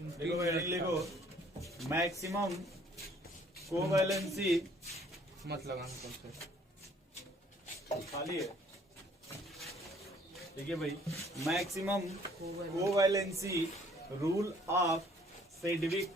देखो भाई लिखो मैक्सिमम कोवैलेंसी मत लगाना कल से। खाली है। ठीक है भाई, maximum covalency rule of Sedgwick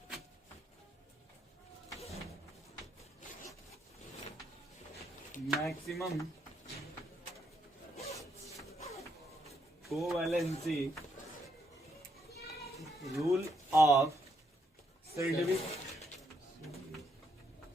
maximum covalency rule of Sedgwick,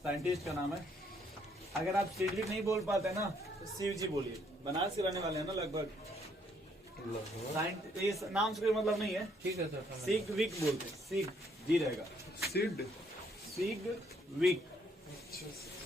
scientist का नाम है। अगर आप सेडविक नहीं बोल पाते ना तो शिव जी बोलिए, बनारस के रहने वाले हैं ना लगभग। इस नाम से कोई मतलब नहीं है। ठीक है सर। सिग विक बोलते हैं, सिग जी रहेगा, सिड सिग विक,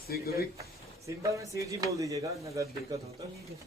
सिग विक। सिंपल में शिव जी बोल दीजिएगा अगर दिक्कत हो तो,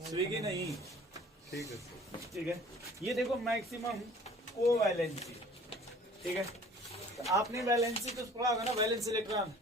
स्विगी नहीं। ठीक है सर। ठीक है, ये देखो मैक्सिमम कोवैलेंसी। ठीक है, तो आपने वैलेंसी तो पढ़ा होगा ना, वैलेंस इलेक्ट्रॉन।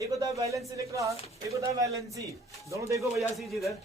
एक होता है वैलेंस इलेक्ट्रॉन, एक होता है वैलेंसी। दोनों देखो भैया सी इधर।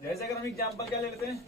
जैसे अगर हम एग्जाम्पल क्या ले लेते हैं,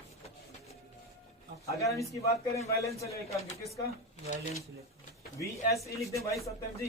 अगर हम इसकी बात करें वैलेंस इलेक्ट्रॉन की, किसका वैलेंस इलेक्ट्रॉन VSE लिखते हैं भाई सत्यम जी,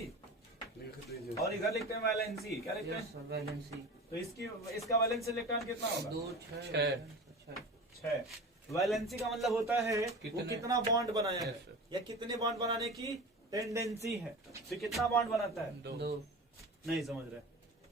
लिख दीजिए। और इधर लिखते हैं वैलेंसी। क्या लिखते हैं? वैलेंसी तो इसका वैलेंस इलेक्ट्रॉन कितना होगा? 2 6 6। वैलेंसी का मतलब होता है वो कितने? कितना बॉन्ड बनाया है, Yes, sir. या कितने बॉन्ड बनाने की टेंडेंसी है। तो कितना बॉन्ड बनाता है? 2 नहीं समझ रहे,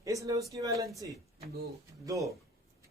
इसलिए उसकी वैलेंसी 2। 2।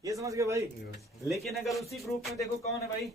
ये समझ गए भाई। Yes, sir. लेकिन अगर उसी ग्रुप में देखो कौन है भाई,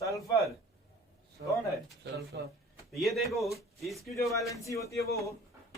सल्फर। कौन है? सल्फर। तो ये देखो इसकी जो वैलेंसी होती है वो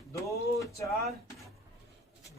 2 4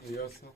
Yes, sir.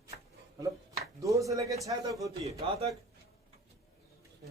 मतलब 2 से लेकर 6 तक होती है। कहाँ तक?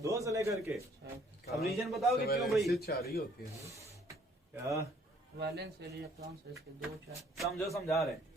2 से लेकर के। अब रीजन बताओगे क्यों भाई? वैलेंसी 4 ही होती है। क्या वैलेंस इलेक्ट्रॉन से इसके 2 4। समझो, समझा रहे हैं।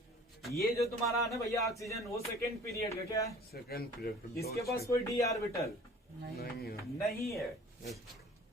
ये जो तुम्हारा है ना भैया ऑक्सीजन, वो सेकेंड पीरियड का क्या है? Second period. इसके पास कोई डी ऑर्बिटल नहीं नहीं है। नहीं है। Yes.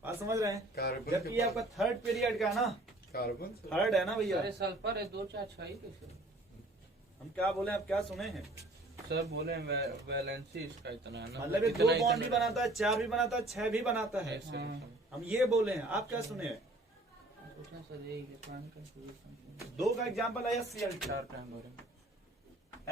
बात समझ रहे हैं? कार्बन जबकि के आपका थर्ड पीरियड का है ना, कार्बन से- थर्ड है ना भैया। अरे सल्फर है 2 4 6 ही कैसे? हम क्या बोले, आप क्या सुने हैं? सर बोले वैलेंसी इसका इतना है ना, मतलब ये 2 बॉन्ड भी बनाता है, 4 भी बनाता है, 6 भी बनाता है। हम ये बोले हैं, आप क्या सुने हैं? सोचा सर यही इलेक्ट्रॉन कंफ्यूजन 2 का एग्जाम्पल है Cl2, 4 टाइम हो रहे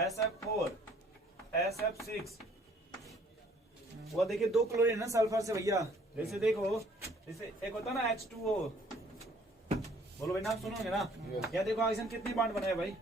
SF4, SF6। वो देखिए 2 क्लोरीन है सल्फर से भैया। जैसे देखो, जैसे एक होता है ना H2O, बोलो भाई नाम सुनोगे ना। Yes. या देखो ऑक्सीजन कितनी बॉन्ड बनाया भाई?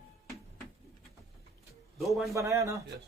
2 बॉन्ड बनाया ना। हैं।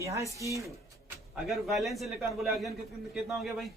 यहाँ इसकी अगर वैलेंस इलेक्ट्रॉन बोले ऑक्सीजन कितना हो गया भाई?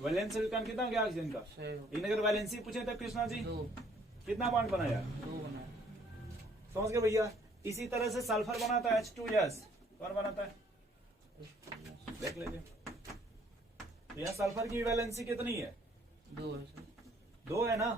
वैलेंस इलेक्ट्रॉन कितना हो गया ऑक्सीजन का? 6 लेकिन अगर वैलेंसी पूछे तब कृष्णा जी 2 कितना बॉन्ड बनाया? 2 बना। समझ गए भैया? इसी तरह से सल्फर बनाता है H2S। कौन बनाता है? देख लीजिए, तो यहाँ सल्फर की वैलेंसी कितनी है? 2 है सर। 2 है ना।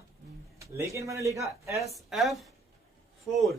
लेकिन मैंने लिखा SF4,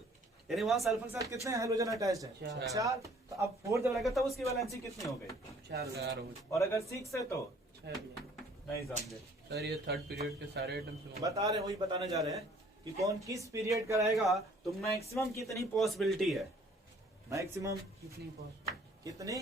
यानी वहाँ सल्फर के साथ कितने हाइड्रोजन अटैच्ड है? 4। तो अब 4 जब रहेगा तब उसकी वैलेंसी कितनी हो गई? 4 और अगर 6 है तो 6 नहीं समझे। सर ये थर्ड पीरियड के सारे आइटम्स बता रहे हैं, वही बताने जा रहे हैं कि कौन किस पीरियड का रहेगा। तो मैक्सिमम कितनी पॉसिबिलिटी है? मैक्सिमम कितनी पॉसिबल कितनी?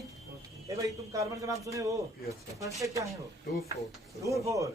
ए भाई तुम कार्बन का नाम सुने हो? Yes, sir. फर्स्ट क्या है वो? 2 4 2 4।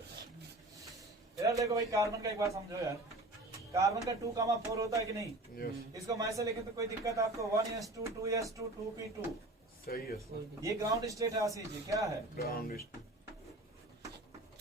यार देखो भाई कार्बन का एक बात समझो यार, कार्बन का 2,4 होता है कि नहीं? Yes. इसको मैं ऐसे लिखे तो कोई दिक्कत आपको? 1s2 2s2 2p2। सही है सर। ये ग्राउंड स्टेट है आशीष जी, क्या है? ग्राउंड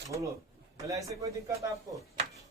बोलो पहले, ऐसे कोई दिक्कत आपको?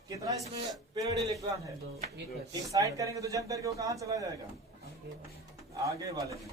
कितना इसमें पेयर्ड इलेक्ट्रॉन है? 2 एक है एक साइड करेंगे तो जम करके वो कहाँ चला जाएगा? आगे वाला। आगे वाले में।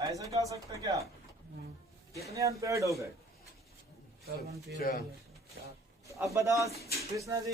ऐसे कह सकते क्या? कितने अनपेयर्ड हो गए? कार्बन पे चार। तो अब बताओ कृष्णा जी,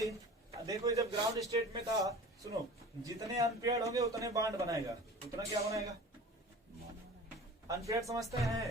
देखो जब ग्राउंड स्टेट में था, सुनो, जितने अनपेयर्ड होंगे उतने बॉन्ड बनाएगा। उतना क्या बनाएगा? अनपेयर्ड समझते हैं?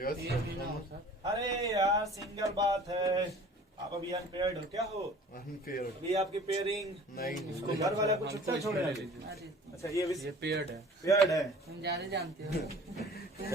यस ये भी ना हो सर। सर। अरे यार सिंगल बात है, आप अभी अनपेयर्ड हो, क्या हो? अनपेयर्ड अभी आपकी पेयरिंग नहीं। उसको घर वाले को छुट्टा छोड़े अभी। अरे अच्छा ये भी ये पेयर्ड है। पेयर्ड है। तुम ज्यादा जानते हो।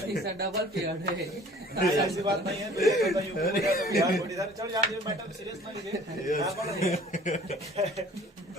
इसका डबल पेयर्ड है। नहीं, ऐसी बात नहीं है। तुमको पता ही ऊपर का तो बिहार बॉडी सारे चल जाते हैं, मैटर सीरियस ना लीजिए।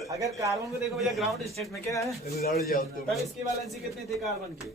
अगर कार्बन को देखो भैया ग्राउंड स्टेट में क्या है, लड़ जाओ तुम। तब इसकी वैलेंसी कितनी थी कार्बन की?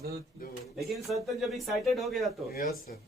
दो दो लेकिन सत्तर जब एक्साइटेड हो गया तो यस सर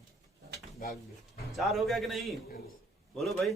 भाग दो 4 हो गया कि नहीं? Yes. बोलो भाई,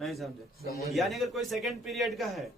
नहीं समझे? समझ यानी अगर कोई सेकंड पीरियड का है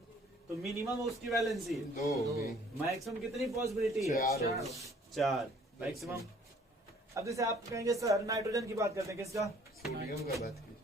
तो मिनिमम उसकी वैलेंसी, दो हो गई मैक्सिमम कितनी पॉसिबिलिटी है? 4 हो गई 4 मैक्सिमम। अब जैसे आप कहेंगे सर नाइट्रोजन की बात करते हैं, किसका? सोडियम का बात कीजिए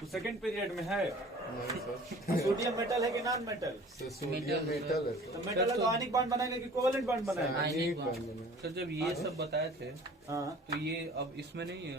तो सेकंड पीरियड में है। नहीं सर सोडियम मेटल है कि non metal? Sir sodium metal है तो सर मेटल है तो आयनिक बॉन्ड बनाएगा कि कोवलेंट बॉन्ड बनाएगा? आयनिक बॉन्ड बना सर जब ये सब बताए थे हाँ तो ये अब इसमें नहीं है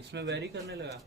इसमें वेरी करने लगा।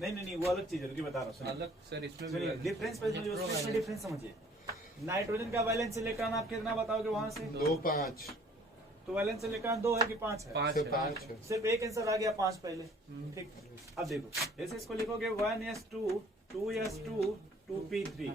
नहीं वो अलग चीज है, रुकिए बता रहा हूँ सुनिए। अलग सर इसमें भी सुनिए डिफरेंस पे समझिए, उसमें डिफरेंस समझिए। नाइट्रोजन का वैलेंस इलेक्ट्रॉन आप कितना बताओगे वहां से? 2 5 तो वैलेंस इलेक्ट्रॉन 2 है कि 5 है? 5 से है। 5 है सिर्फ एक आंसर आ गया 5 पहले। ठीक, अब देखो जैसे इसको लिखोगे 1s2 2s2 2p3,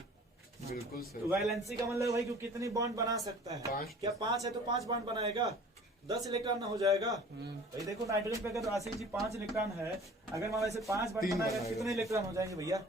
बिल्कुल तो सर वैलेंसी का मतलब भाई कि क्या बॉन्ड बना सकता है? 5 क्या 5 है तो 5 बॉन्ड बनाएगा, 10 इलेक्ट्रॉन ना हो जाएगा? भाई देखो नाइट्रोजन पे अगर आशीष जी 5 इलेक्ट्रॉन है, अगर मान ऐसे 5 बॉन्ड 3 बनाएगा बनाएगा। कितने इलेक्ट्रॉन हो जाएंगे भैया?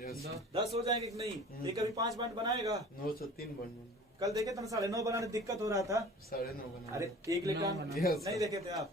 यस 10 हो जाएंगे कि नहीं? ये कभी 5 बॉन्ड बनाएगा? 9 से 3 बन कल देखे थे ना 9.5 बनाने दिक्कत हो रहा था। 9.5 बना अरे एक इलेक्ट्रॉन Yes, नहीं sir. देखे थे आप?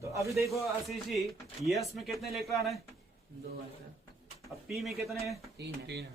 तो अभी देखो आशीष जी, यस में कितने इलेक्ट्रॉन है? 2 है सर, अब पी में कितने हैं? 3 है।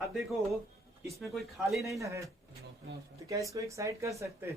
अब देखो इसमें कोई खाली नहीं ना है, नो सर, तो क्या इसको एक्साइट कर सकते?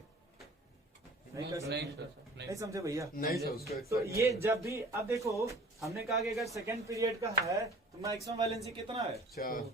नहीं कर नहीं सकते। सर, नहीं नहीं। समझे भैया? नहीं सर उसको तो ये जब भी, अब देखो हमने कहा कि अगर सेकेंड पीरियड का है तो मैक्सिमम वैलेंसी कितना है? 4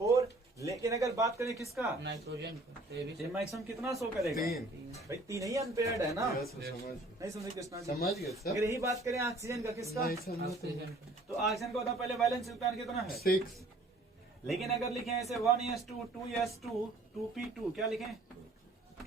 4। लेकिन अगर बात करें किसका, नाइट्रोजन का, तो ये भी ये सर मैक्सिमम कितना शो करेगा? 3 भाई 3 ही अनपेयर्ड है ना? यस समझ नहीं समझे कृष्णा जी? समझ गए सर अगर यही बात करें ऑक्सीजन का, किसका? नहीं समझ ऑक्सीजन का। तो ऑक्सीजन का होता है पहले वैलेंस इलेक्ट्रॉन कितना है? 6 लेकिन अगर लिखें ऐसे 1s2 2s2 2p2, क्या लिखें?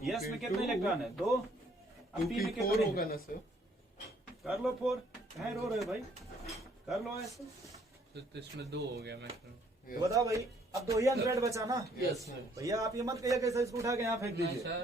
यस में कितने 2p2 इलेक्ट्रॉन है? 2। अब पी में 2p4 कितने? होगा ना सर कर लो 4। कहीं रो रहे हो भाई, कर लो ऐसे। तो इसमें 2 हो गया मैक्सिमम। तो बताओ भाई, अब 2 ही अनपेयर्ड बचा ना? यस सर भैया आप ये मत कहिए कैसे इसको उठा के यहाँ फेंक नहीं दीजिए। सर,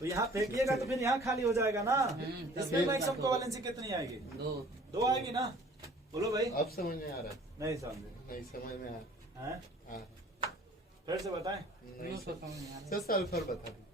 तो यहाँ फेंकिएगा तो फिर यहाँ खाली हो जाएगा ना? तब इसमें एक मैक्सिमम बात को होगी। वैलेंसी कितनी आएगी? 2 2 आएगी ना? बोलो भाई। अब समझ में आ रहा है नहीं समझे नहीं समझ में आ रहा हैं? हाँ फिर से बताएं। नहीं नो सर सर, समझ में आ रहा सर सल्फर बता दो है।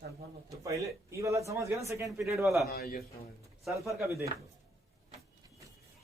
सल्फर तो बताओ। पहले ई वाला समझ गए ना, सेकंड पीरियड वाला? हाँ ये समझ गए। सल्फर का भी देख लो।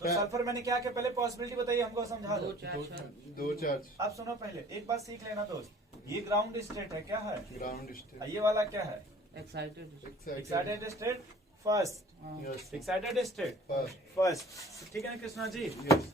तो क्या? सल्फर मैंने क्या क्या पहले पॉसिबिलिटी बताइए हमको, समझा दो। 2 4 सर, 2 चार्ज आप सुनो पहले, एक बात सीख लेना दोस्त, ये ग्राउंड स्टेट है, क्या है? ग्राउंड और स्टेट ये वाला क्या है? Excited. Excited state first, yes excited state first first. ठीक है ना कृष्णा जी? यस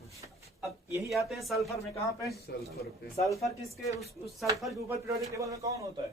अब यही आते हैं सल्फर में, कहाँ पे? सल्फर पे सल्फर किसके, उस सल्फर के ऊपर पीरियोडिक टेबल में कौन होता है?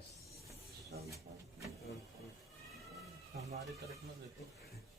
हमारे तरफ में देखो।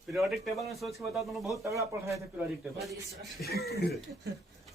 पीरियोडिक टेबल में सोच के बताओ, तुम लोग बहुत तगड़ा पढ़ रहे थे पीरियोडिक टेबल।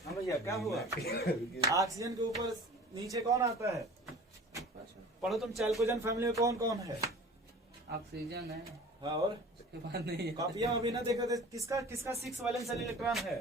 हाँ भैया क्या हुआ? ऑक्सीजन के ऊपर नीचे कौन आता है? पढ़ो तुम, चैल्कोजन फैमिली में कौन कौन है? ऑक्सीजन है, हाँ, और उसके बाद नहीं है। कॉपियां अभी ना देख रहे थे, किसका किसका 6 वैलेंस इलेक्ट्रॉन है?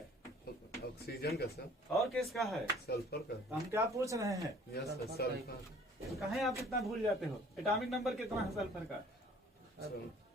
ऑक्सीजन का सर और किसका है? सल्फर का तो हम क्या पूछ रहे हैं? यस सर सल्फर कहीं आप इतना भूल जाते हो? एटॉमिक नंबर कितना है सल्फर का?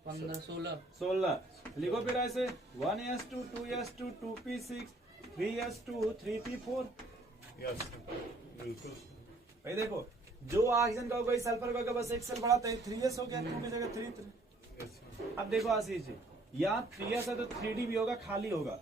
15 16। 16। लिखो फिर ऐसे 1s2 2s2 2p6 3s2 3p4। Yes sir बिल्कुल भाई देखो, जो ऑक्सीजन का होगा इस सल्फर का होगा, बस एक सेल बढ़ाते हैं, 3s हो गया, 2 की जगह 3। यस सर अब देखो आशीष जी, यहाँ 3s है तो 3d भी होगा, खाली होगा।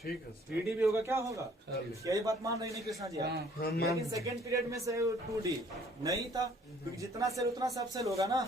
ठीक है सर 3d भी होगा, क्या होगा? चलिए। क्या ये बात मान रही नहीं कृष्णा जी आप? हाँ। हाँ, मान लेकिन रहे। सेकंड पीरियड में से 2d नहीं था, क्योंकि जितना सेल उतना सब सेल होगा ना?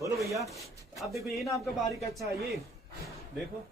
बोलो भैया। अब देखो यही ना आपका बारीक अच्छा है, ये देखो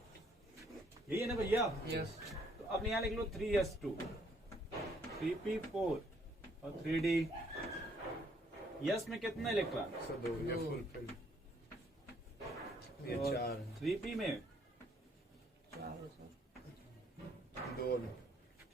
यही है ना भैया? यस। तो अब यहाँ लिख लो 3s2 3p4 और 3d। यस में कितने इलेक्ट्रॉन? सर 2 ये फुल फिल ये और 4 है 3p में 4 सर। 2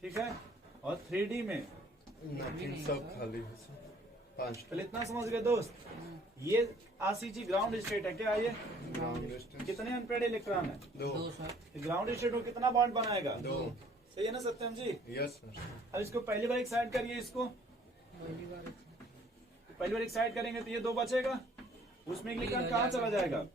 ठीक है, और 3d में नथिंग सब खाली है सर 5 पहले इतना समझ गए दोस्त। ये आरसीजी ग्राउंड स्टेट है, क्या ये? ग्राउंड स्टेट कितने अनपेड इलेक्ट्रॉन है? 2 2 सर। ग्राउंड स्टेट को कितना बॉन्ड बनाएगा? 2 सही है ना सत्यम जी? यस सर अब इसको पहली बार एक्साइड करिए, इसको पहली बार पहली बार एक्साइड करेंगे तो ये 2 बचेगा, उसमें इलेक्ट्रॉन कहाँ चला जाएगा?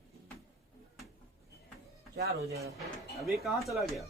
4 हो जाएगा। अब ये कहाँ चला गया?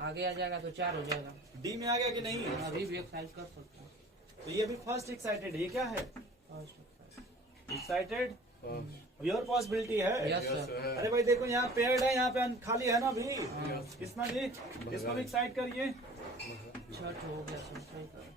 आगे आ जाएगा तो 4 हो जाएगा। डी में आ गया कि नहीं? अभी भी एक्साइड कर सकते हैं। तो ये भी फर्स्ट एक्साइटेड है, ये क्या है? एक्साइटेड फर्स्ट योर पॉसिबिलिटी है। Yes, sir. अरे भाई देखो यहाँ पेड़ है, यहाँ पे खाली है ना अभी। हाँ। किसना जी इसको भी एक्साइट करिए। छठ हो गया सर, सही कहा।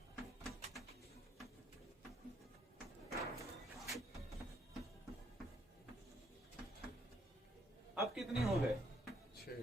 अब कितनी हो गए?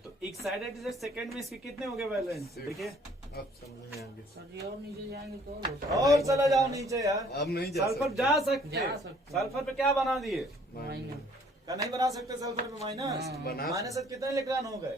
तो एक्साइटेड इज सेकंड में इसके कितने हो गए बैलेंस? Six. देखिए अब समझ में आ गया सर जी और नीचे जाएंगे तो और होता और चला जाओ नीचे यार। अब नहीं जा सल्फर सकते। जा सकते। जा सकते। सल्फर पे क्या बना दिए? माइनस। क्या नहीं बना सकते सल्फर पे माइनस? हाँ। बना माइनस से कितने इलेक्ट्रॉन हो गए?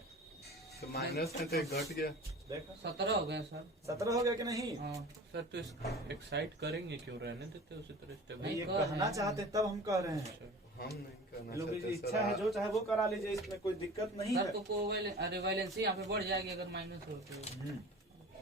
तो माइनस में तो एक घट गया। देखो 17 हो गए सर। 17 हो गया कि नहीं? हाँ सर तो इसको एक्साइट करेंगे क्यों, रहने देते उसी तरह स्टेबल। भाई ये नहीं, कर कहना रहे चाहते तब हम कह रहे हैं। हम नहीं करना लोगों की चाहते इच्छा है, जो चाहे वो करा लीजिए, इसमें कोई दिक्कत नहीं सर है। तो को अरे वैलेंसी यहाँ पे बढ़ जाएगी अगर माइनस हो तो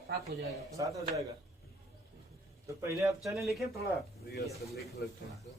7 हो जाएगा सर। 7 हो जाएगा। तो पहले आप चले लिखे थोड़ा। यस सर, लिख लेते हैं सर।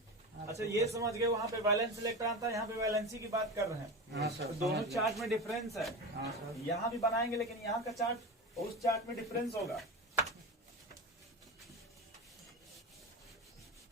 अच्छा ये समझ गए, वहाँ पे बैलेंस इलेक्ट्रॉन था, यहाँ पे वैलेंसी की बात कर रहे हैं। हाँ सर, तो दोनों समझ गए। चार्ट में डिफरेंस है। हाँ सर। यहाँ भी बनाएंगे लेकिन यहाँ का चार्ट उस चार्ट में डिफरेंस होगा।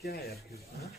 क्या है यार कृष्णा?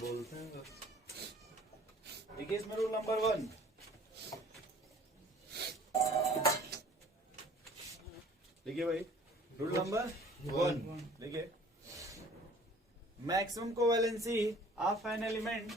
बोलते हैं बस। देखिए इसमें रूल नंबर 1। देखिए भाई रूल नंबर 1 देखिए, maximum covalency of an element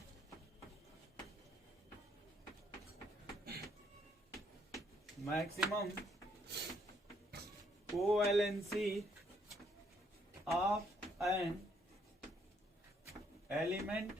maximum covalency of an element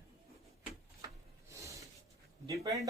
depend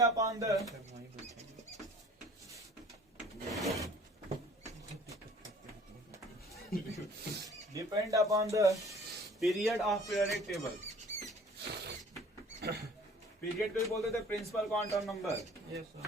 upon the period of periodic table. Period को बोलते थे principal quantum number. Yes sir.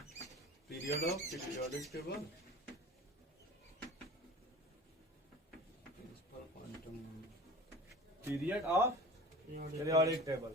Period of periodic table. Principal quantum period of periodic table,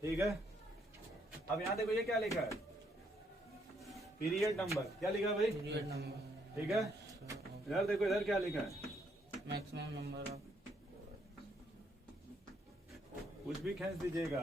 ठीक है। अब यहाँ देखो ये क्या लिखा है, पीरियड नंबर। क्या लिखा है भाई? Period number. ठीक है। इधर देखो, इधर क्या लिखा है? Maximum number of. कुछ भी खींच दीजिएगा।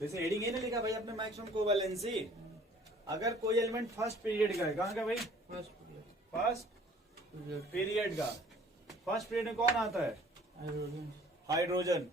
वैसे हेडिंग ये नहीं लिखा भाई अपने मैक्सिमम कोवैलेंसी। अगर कोई एलिमेंट फर्स्ट पीरियड का है, कहाँ का भाई? First period. First period. Period का। फर्स्ट पीरियड में कौन आता है? हाइड्रोजन। हाइड्रोजन,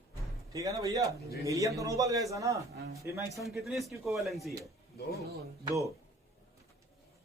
ठीक है ना भैया। हीलियम तो नोबल गैस है ना। हाँ। ये मैक्सिमम कितनी इसकी कोवैलेंसी है? दो। 2।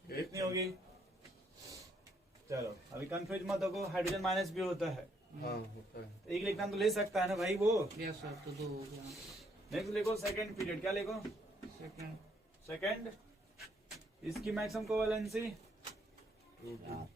कितनी होगी? चलो अभी कंफ्यूज मत हो, हाइड्रोजन माइनस भी होता है। हाँ होता है। एक इलेक्ट्रॉन तो ले सकता है ना भाई वो। यस सर, तो 2 हो गया। नेक्स्ट लिखो सेकंड पीरियड। क्या लिखो? सेकंड। सेकंड इसकी मैक्सिमम कोवैलेंसी। 2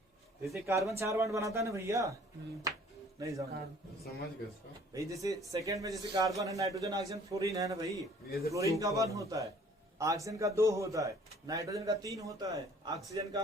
जैसे कार्बन 4 बॉन्ड बनाता है ना भैया, नहीं समझ? समझ गए सर। भाई जैसे सेकंड में जैसे कार्बन है, नाइट्रोजन, ऑक्सीजन, फ्लोरीन है ना भाई। ये जो फ्लोरीन का 1 carbon होता है, ऑक्सीजन का 2 होता है, नाइट्रोजन का 3 होता है, ऑक्सीजन का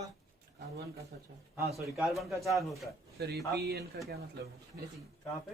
कार्बन का सच है। हाँ सॉरी कार्बन का 4 होता है। सर ये आप- पीएन का क्या मतलब है? कहाँ पे?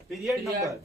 Period Period। Number.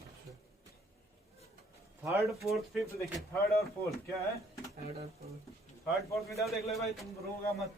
Third, fourth, fifth. देखिए थर्ड और फोर्थ क्या है? थर्ड और फोर्थ। थर्ड फोर्थ में देख लो भाई, तुम रोगा मत।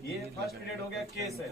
ये फर्स्ट पीरियड हो गया के से,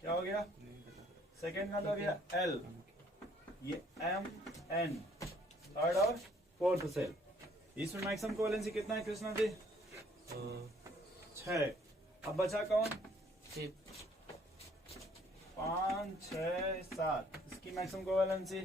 क्या हो गया? सेकंड का तो हो गया एल, ये एम एन। थर्ड और फोर्थ सेल। इसमें मैक्सिमम कोवैलेंसी कितना है कृष्णा जी? 6। अब बचा कौन? 5, 6, 7। इसकी मैक्सिमम कोवैलेंसी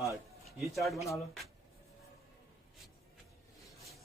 8। ये चार्ट बना लो।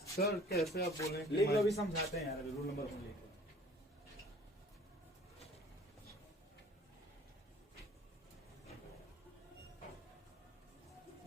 सर कैसे आप बोले लिख लो, अभी समझाते हैं यार। अभी रूल नंबर 1 लिख लो।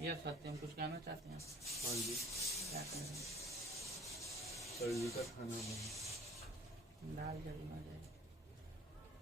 यस सत्यम, कुछ कहना चाहते हैं? हाँ जी। क्या कह रहे हैं? सर जी का खाना बना। दाल जल्दी आ जाए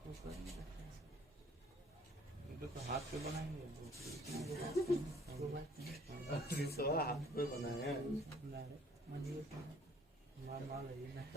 तो कोई नहीं करता है। इनको तो हाथ पे बनाएंगे। वो बात नहीं। सर हाथ पे बनाए हैं। मजबूत है।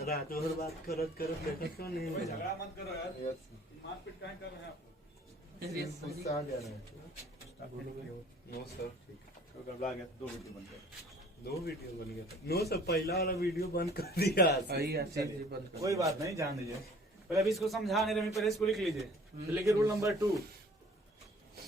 रात भर बात करत करत देखत क्यों नहीं? कोई झगड़ा मत करो यार। यस मारपीट काहे कर रहे हैं आप? गुस्सा आ गया है। नो सर ठीक है। तो गड़बड़ा गया, 2 रोटी बन गया। दो वीडियो बन गया था। नो सर पहला वाला वीडियो बंद कर दिया। चलिए, कोई बात नहीं, जान लीजिए। पहले अभी इसको समझा नहीं रहे, पहले इसको लिख लीजिए। तो लिखिए रूल नंबर 2।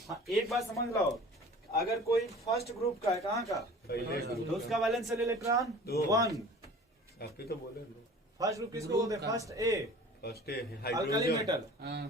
हाँ, एक बात समझ लो, अगर कोई फर्स्ट ग्रुप का है, कहाँ का, पहले तो उसका वैलेंशियल इलेक्ट्रॉन दो। 1। आप ही तो बोले फर्स्ट ग्रुप किसको बोलते हैं? First A, first alkali hydrogen metal. हाँ,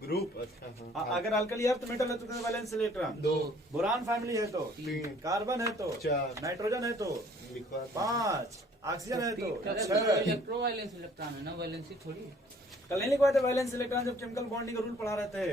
ग्रुप। अच्छा हाँ अगर अल्कली अर्थ मेटल है तो उसका वैलेंशियल इलेक्ट्रॉन 2 बोरान फैमिली है तो 3 कार्बन है तो 4 नाइट्रोजन है तो लिखवा 5, ऑक्सीजन है तो अरे 6। इलेक्ट्रोवायलेंस इलेक्ट्रॉन है ना, वैलेंसी थोड़ी। कल नहीं लिखवाए थे वैलेंस इलेक्ट्रॉन जब केमिकल बॉन्डिंग का रूल पढ़ा रहे थे?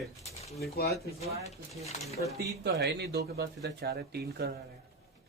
लिखवाए थे सर। लिखवाए तो थे। तो 3 तो है नहीं, 2 के बाद सीधा 4 है, 3 कर रहे हैं।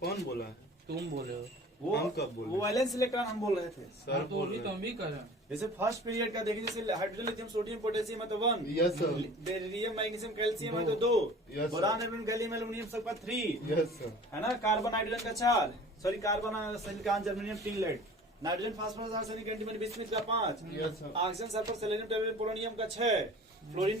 कौन बोला है? तुम बोले हो। वो हम कब बोले? वो वैलेंस इलेक्ट्रॉन हम बोल रहे थे। सर हाँ, तो बोल अभी तो रहे हम भी कर रहे हैं। जैसे फर्स्ट पीरियड का देखिए, जैसे हाइड्रोजन लिथियम सोडियम पोटेशियम है तो 1, yes sir beryllium magnesium calcium है तो 2, Yes, boron aluminium gallium aluminium सबका 3 यस सर है ना, कार्बन नाइट्रोजन का 4, sorry carbon silicon germanium tin lead, nitrogen phosphorus arsenic antimony bismuth का 5, yes sir oxygen sulphur selenium tellurium polonium का 6, fluorine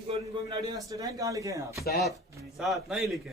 chlorine bromine iodine astatine कहाँ लिखे हैं आप? 7 नहीं लिखे।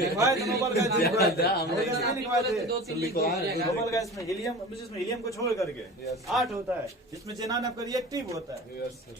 लिखवाए तो नोबल गैस लिखवाए थे। नोबल गैस नहीं लिखवाए थे। नोबल गैस में हीलियम, जिसमें हीलियम को छोड़ करके Yes. 8 होता है, जिसमें जेनान आपका रिएक्टिव होता है। यस सर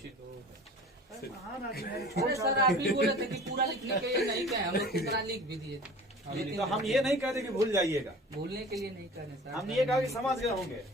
अरे महान आदमी है, अरे सर, आप ही बोले थे कि पूरा लिखने के लिए नहीं कहे, हम लोग कितना लिख भी दिए थे। तो हम ये नहीं कहते कि भूल जाइएगा, भूलने के लिए नहीं कर रहे सर। हमने ये कहा कि समझ गए होंगे।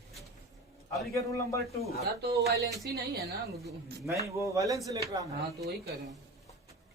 अब लिखे रूल नंबर 2। सर तो वैलेंसी नहीं है ना। नहीं, वो वैलेंस इलेक्ट्रॉन है। हाँ, तो वही करें।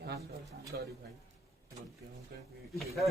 हाँ सॉरी भाई, गलती हो है।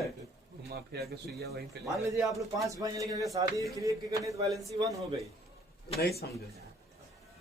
गई। घुमा फिरा के सुइया वहीं पे ले मान लीजिए आप लोग 5 भाई हैं, लेकिन अगर शादी क्रिएट की करनी है तो वैलेंसी 1 हो गई। नहीं समझे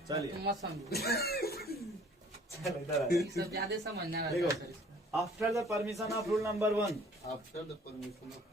चलिए तुम मत समझो, चल इधर ये सब ज्यादा समझना रहता है सर इसका। After the permission of rule number 1, after the permission of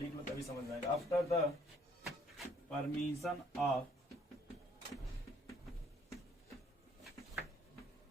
लिख लो तभी समझ में आएगा। After the permission of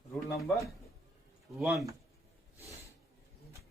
rule number 1,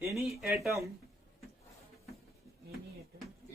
any atom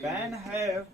can have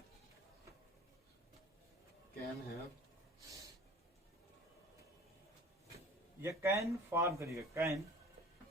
या कैन फॉर्म करिएगा, can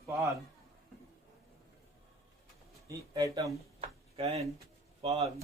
form atom can form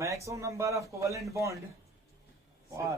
maximum number of covalent bond for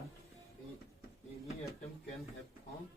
any atom can have form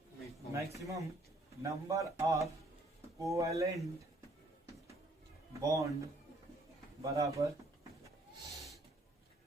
maximum number of covalent bond बराबर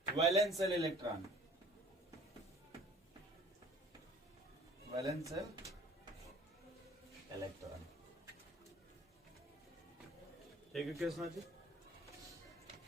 वैलेंशियल electron, वैलेंशियल electron. ठीक है कृष्णा जी,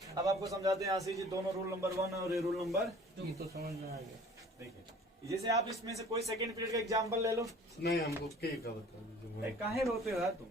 अब आपको समझाते हैं आशीष जी दोनों रूल नंबर 1 और ये रूल नंबर। ये तो समझ में आ गया। देखिए, जैसे आप इसमें से कोई सेकंड पीरियड का एग्जांपल ले लो। नहीं हमको के का बता दीजिए। काहे रोते हो यार तुम?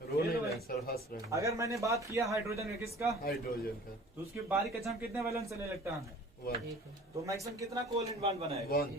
रो नहीं रहे सर, हंस रहे हैं। अगर मैंने बात किया हाइड्रोजन का, किसका? हाइड्रोजन का तो उसके बारीक अच्छा कितने वैलेंशियल इलेक्ट्रॉन है? 1 ठीक है। तो मैक्सिमम कितना कोवेलेंट बॉन्ड बनाएगा? 1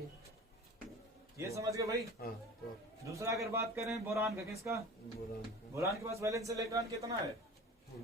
ये समझ गए भाई। हाँ तो दूसरा अगर बात करें बोरान का, किसका? बोरान का। बोरान के पास वैलेंशियल इलेक्ट्रॉन कितना है?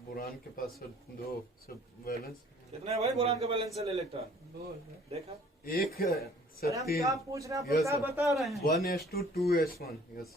बोरान के पास सर 2 सब बैलेंस कितना है भाई बोरान का वैलेंशियल इलेक्ट्रॉन? 2 देखा? एक अरे सर हम 3 क्या पूछ रहे हैं, Yes, आपको क्या sir. बता रहे हैं? 1s2 2s1 यस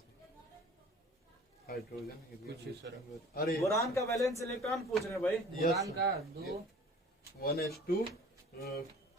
हाइड्रोजन कुछ ही सर। अरे बोरान का वैलेंस इलेक्ट्रॉन पूछ रहे हैं भाई। बोरान का 2 1s2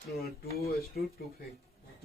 2s2 2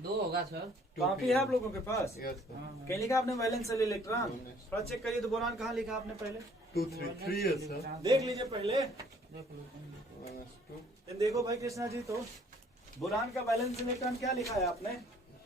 2 होगा सर। कॉपी है आप लोगों के पास? यस सर हाँ, कहीं लिखा आपने वैलेंशियल इलेक्ट्रॉन? Valence. थोड़ा चेक करिए तो बोरान कहाँ लिखा आपने पहले? 2 3 3 है सर देख लीजिए पहले। देख लो तुम। 1s2 ये देखो भाई कृष्णा जी, तो बोरान का वैलेंस इलेक्ट्रॉन क्या लिखा है आपने?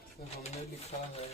सर हमने लिखा है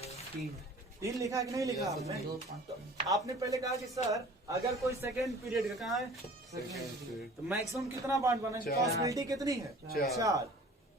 3 लिखा है कि नहीं लिखा आपने? 2 5 तो आपने पहले कहा कि सर अगर कोई सेकेंड पीरियड का कहाँ है सेकंड पीरियड तो मैक्सिमम कितना बॉन्ड बने, चार। पॉसिबिलिटी कितनी है? 4।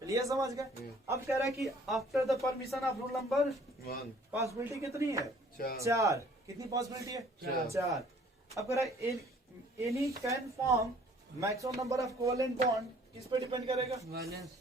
चलिए समझ गए। अब कह रहा है कि after the permission of rule number 1 possibility कितनी है? 4 4। कितनी पॉसिबिलिटी है? चार। 4। अब कह रहा है any can form maximum number of covalent bond किस पे डिपेंड करेगा? वैलेंस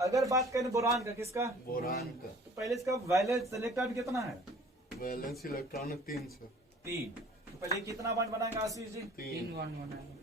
अगर बात करें बोरान का, किसका? बोरान का तो पहले इसका वैलेंस इलेक्ट्रॉन कितना है? Valence electron 3 sir 3। तो पहले कितना बॉन्ड बनाएगा आशीष जी? 3 बॉन्ड बनाएगा।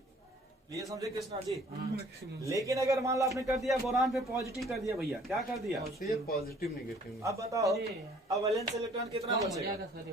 ये समझे कृष्णा जी। हाँ, लेकिन अगर मान लो आपने कर दिया बोरान पे पॉजिटिव कर दिया भैया, क्या कर दिया? ये पॉजिटिव नेगेटिव अब बताओ, अरे अब वैलेंस इलेक्ट्रॉन कितना कम हो बचेगा? जाएगा सर।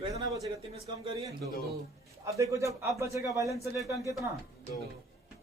कितना बचेगा? 3 में से कम करिए। 2 2 अब देखो जब अब बचेगा वैलेंस इलेक्ट्रॉन कितना, 2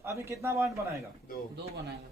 अभी कितना बॉन्ड बनाएगा, 2 2 बनाएगा।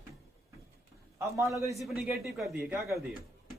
अब मान लो अगर इसी पे निगेटिव कर दिए, क्या कर दिए,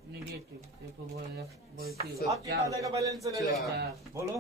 निगेटिव देखो पॉजिटिव अब कितना आ जाएगा वैलेंस इलेक्ट्रॉन, चार। बोलो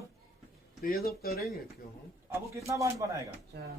तो ये सब करेंगे क्यों हम? अब वो कितना बॉन्ड बनाएगा। 4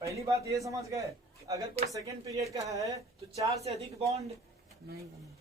पहली बात ये समझ गए, अगर कोई सेकंड पीरियड का है तो 4 से अधिक बॉन्ड, नहीं बना।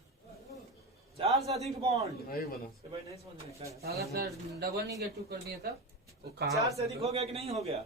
4 से अधिक बॉन्ड, नहीं बना भाई नहीं समझ रहे क्या है? अगर सर डबल निगेटिव कर दिए तब वो कहाँ 4 से अधिक हो गया कि नहीं हो गया,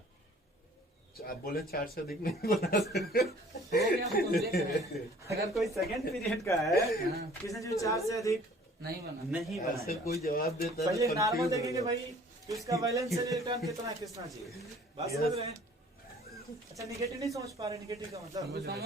आप बोले 4 से अधिक नहीं बना सकते। हो गया हम तो देख रहे हैं। अगर कोई सेकंड पीरियड का है हाँ, किसने जो 4 से अधिक नहीं बना। नहीं ऐसे बनाया, कोई जवाब देता है पहले तो नॉर्मल confuse हो देखेंगे जाता है। भाई कि उसका वैलेंस इलेक्ट्रॉन कितना कितना चाहिए, बात Yes. समझ रहे हैं। अच्छा निगेटिव नहीं समझ पा रहे, निगेटिव का मतलब समझ रहे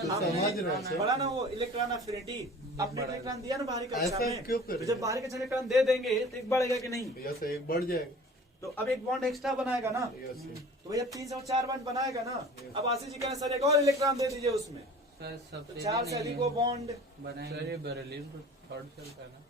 हैं सर। बड़ा ना वो इलेक्ट्रॉन एफिनिटी, अपने इलेक्ट्रॉन दिया ना बाहरी कक्षा ऐसा में, क्यों तो करेंगे? जब बाहरी कक्षा इलेक्ट्रॉन दे देंगे तो एक बढ़ेगा कि नहीं, यस एक बढ़ जाएगा। तो अब एक बॉन्ड एक्स्ट्रा बनाएगा ना, यस तो भैया 3 से 4 बॉन्ड बनाएगा ना। अब आशीष जी कह रहे हैं, सर एक और इलेक्ट्रॉन दे दीजिए उसमें, सर तो सबसे 4 से अधिक वो बॉन्ड सर बनाएंगे। ये बेरिलियम तो थर्ड सेल का है ना,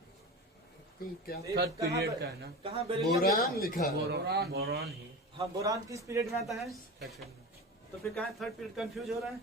क्या थर्ड पीरियड का है ना, कहाँ बोरान लिखा है। बोरान। बोरॉन ही हाँ बोरान किस पीरियड में आता है, सेकंड तो फिर कहाँ थर्ड पीरियड कंफ्यूज हो रहा है।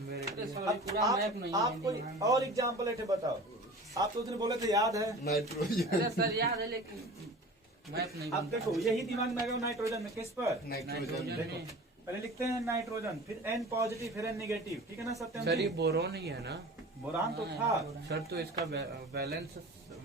मेरे अरे लिए। सर, अब पूरा मैप नहीं है आप कोई दिमाग में। और एग्जाम्पल है बताओ, आप तो उसने बोले थे याद है। नाइट्रोजन अरे सर याद है लेकिन मैप नहीं अब बनता। देखो यही दिमाग में आएगा नाइट्रोजन में, किस पर, नाइट्रोजन नाइट्रोजन देखो में पहले लिखते हैं नाइट्रोजन, फिर N पॉजिटिव फिर N नेगेटिव, ठीक है ना सत्यम सर ये जी? बोरॉन ही है ना बोरान तो हाँ, था, बोरान। सर, तो इसका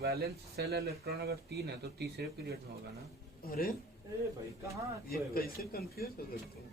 वैलेंस सेल इलेक्ट्रॉन अगर 3 है तो तीसरे पीरियड में होगा ना। अरे ए भाई कहाँ ये खोए हुए? कैसे कंफ्यूज हो सकते हैं?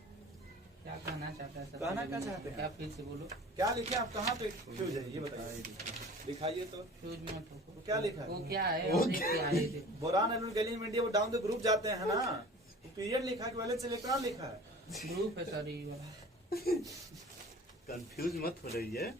क्या कहना चाहता है सर? कहना क्या चाहते हैं? क्या फिर से बोलो। क्या लिखे आप, कहाँ पे फ्यूज है ये बताइए, दिखाइए तो। फ्यूज में तो क्या लिखा है? वो क्या है वो और ये क्या है देखो। बोरान एंड गैलियम इंडिया वो डाउन द ग्रुप जाते हैं ना, पीरियड लिखा है कि वैलेंस इलेक्ट्रॉन लिखा है। ग्रुप है सर ये वाला। कंफ्यूज मत हो रही है।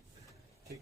ठीक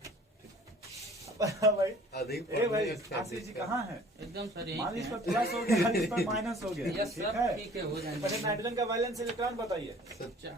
भाई अधिक ए भाई पढ़ने का आशीष जी कहाँ है, एकदम सर मान ली यही इस पर है। प्लस हो गया इस पर माइनस हो गया, यस ठीक सर है। ठीक है हो पहले जाएंगे। नाइट्रोजन का वैलेंस इलेक्ट्रॉन बताइए, चार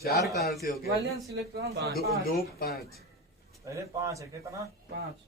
4 कहाँ से हो गया? वैलेंस इलेक्ट्रॉन पाँच। सर 5 2 5 पहले 5 है कितना, 5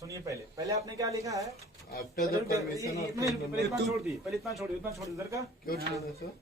सुनिए पहले आपने क्या लिखा है, आफ्टर द परमिशन ऑफ पहले इतना छोड़ दी, पहले इतना छोड़ दी, उतना छोड़ दी इधर का। क्यों छोड़ा सर?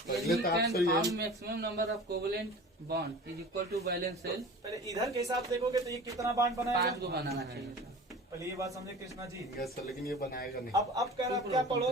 पहले Pहले तो आप can सर found ये maximum number of covalent bond is equal to valence cell। पहले इधर के हिसाब से देखोगे तो ये कितना बॉन्ड 5 बनाएगा, को बनाना चाहिए सर। पहले ये बात समझे कृष्णा जी। यस सर, लेकिन ये बनाएगा नहीं। अब कह रहा क्या पढ़ो,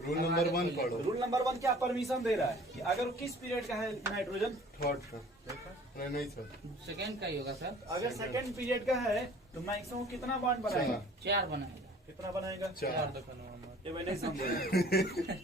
रूल नंबर 1 पढ़ो। रूल नंबर 1 क्या परमिशन दे रहा है कि अगर वो किस पीरियड का है नाइट्रोजन, थर्ड का नहीं सर, सेकंड का ही होगा सर। अगर सेकंड पीरियड का है तो मैक्सिमम कितना बॉन्ड बनाएगा, 4 बनाएगा। कितना बनाएगा, 4 4 ये भाई नहीं समझे।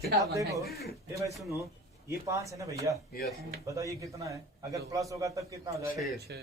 4 अब देखो बनाएगा। ये भाई सुनो, ये 5 है ना भैया, यस बताओ ये कितना है, अगर दो। प्लस होगा तब कितना हो जाएगा, 6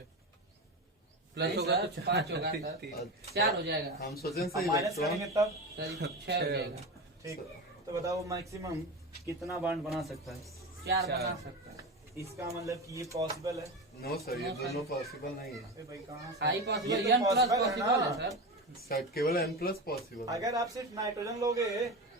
प्लस नहीं होगा सर, तो 5 होगा सर। 4 हो जाएगा हम सोचें अब से माइनस इलेक्ट्रॉन करेंगे तब, सर 6 हो जाएगा। ठीक, तो बताओ मैक्सिमम कितना बॉन्ड बना सकता है, 4 चार। बना सकता है। इसका मतलब कि ये पॉसिबल है। नो सर, ये No, sir. दोनों पॉसिबल नहीं है अरे भाई कहाँ से? हाई ये पॉसिबल तो n प्लस possible है पॉसिबल ना। है सर। सर केवल n प्लस पॉसिबल है। अगर आप सिर्फ नाइट्रोजन लोगे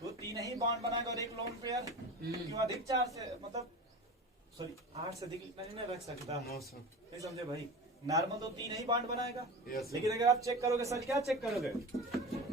तो 3 ही बॉन्ड बनाएगा और एक लोन पेयर, क्यों अधिक 4 से मतलब सॉरी 8 से अधिक इतना नहीं रख सकता, नो सर, नहीं समझे भाई, नॉर्मल तो 3 ही बॉन्ड बनाएगा, यस लेकिन अगर आप चेक करोगे सर क्या चेक करोगे,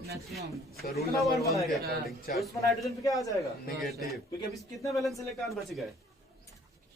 मैक्सिमम सर रूल कितना नंबर bond 1 के बनाएगा? अकॉर्डिंग तो उसमें 4 नाइट्रोजन पे क्या आ जाएगा, नेगेटिव क्योंकि अभी कितने बैलेंस इलेक्ट्रॉन बच गए,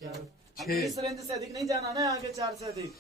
4 हमको इस रेंज से अधिक नहीं जाना ना आगे 4 से अधिक,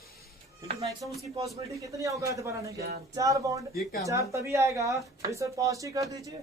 क्योंकि मैक्सिमम उसकी पॉसिबिलिटी कितनी औकात है बनाने की, 4 बॉन्ड, ये क्या 4 है? तभी आएगा तो सर पॉजिटिव कर दीजिए,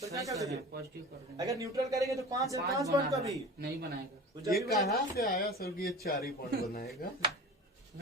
तो क्या कर दीजिए, पॉजिटिव कर देंगे। अगर न्यूट्रल करेंगे तो 5 पाँच बॉन्ड बना कभी, है, नहीं बनाएगा। तो जब ये भी बनाएगा- कहाँ से आया सर कि ये 4 ही पॉइंट बनाएगा?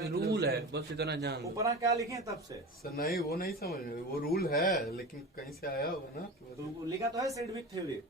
रूल है, बस इतना जान लो। ऊपर क्या लिखे हैं तब से, सर नहीं, वो नहीं समझ रहे, वो रूल है लेकिन कहीं से आया होगा ना। तो लिखा तो है सेडविक थ्योरी,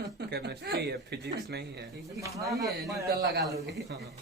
केमिस्ट्री है, फिजिक्स नहीं है। फिजिक्स नहीं है, न्यूटन लगा लोगे।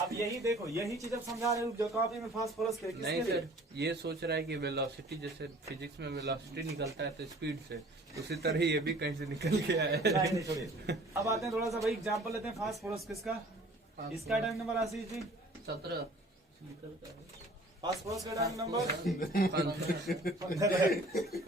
अब यही देखो यही चीज अब समझा रहे हो जो कॉपी में फास्फोरस के किसके नहीं लिए? सर, ये सोच रहा है कि वेलोसिटी, जैसे फिजिक्स में वेलोसिटी निकलता है तो स्पीड से, उसी तरह ये भी कहीं से निकल के आया है। नहीं, नहीं, छोड़िए। अब आते हैं थोड़ा सा भाई एग्जांपल लेते हैं फास्फोरस किसका, इसका डायन नंबर आशीष जी, 17 निकलता है। फास्फोरस का डायन नंबर 15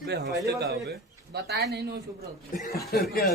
बे हंसते कहाँ बे? बताए नहीं नो शुभ्र।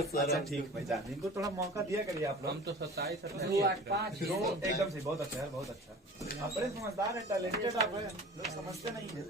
सर अच्छा ठीक भाई जान, इनको थोड़ा मौका दिया करिए आप हम लोग, तो 27 2 8 5 दो एकदम से बहुत अच्छा है, बहुत अच्छा, आप बड़े समझदार है, टैलेंटेड आप हैं, लोग समझते नहीं है।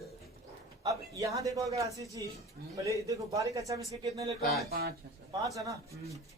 अब यहाँ देखो अगर आशीष जी पहले देखो बारह कक्षा में इसके कितने इलेक्ट्रॉन है? 5 है सर। 5 है ना।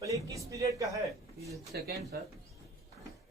पहले किस पीरियड का है? Second sir.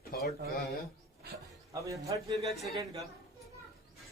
थर्ड का है। अब ये थर्ड पीरियड का सेकंड का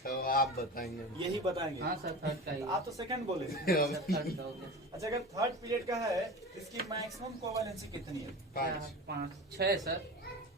तो आप बताएंगे। यही बताएंगे। हाँ सर थर्ड का ही है। आप तो सेकंड बोले। सर थर्ड का हो गया। अच्छा अगर थर्ड पीरियड का है इसकी मैक्सिमम कोवैलेंसी कितनी है? 5। 5 6 सर।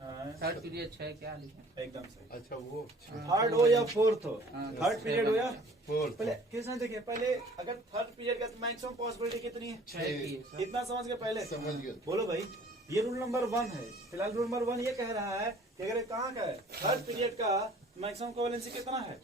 हाँ, थर्ड पीरियड 6 क्या लिखे? एकदम सही। अच्छा वो थर्ड हो या फोर्थ हो, हाँ, थर्ड पीरियड हो या 4। पहले किसने देखिए पहले अगर थर्ड पीरियड का मैक्सिमम पॉसिबिलिटी कितनी है? 6 की है सर। इतना समझ गए पहले? समझ गए। बोलो भाई ये रूल नंबर 1 है। फिलहाल रूल नंबर 1 ये कह रहा है कि अगर ये कहाँ का है थर्ड पीरियड का मैक्सिमम कोवैलेंसी कितना है?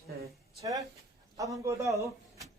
6। अब हमको बताओ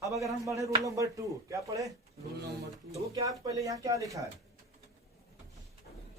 अब अगर हम पढ़े रूल नंबर 2 क्या पढ़े? रूल नंबर तो वो 2 क्या पहले यहाँ क्या लिखा है?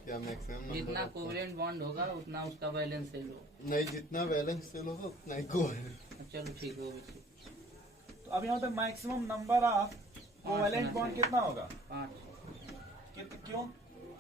क्या मैक्सिमम जितना कोवलेंट बॉन्ड होगा उतना उसका बैलेंस है लो। नहीं, जितना बैलेंस सेल होगा उतना ही कोवैलेंट। चलो ठीक है वो भी ठीक। तो अब यहाँ पे maximum number of covalent bond कितना होगा? 5 क्यों?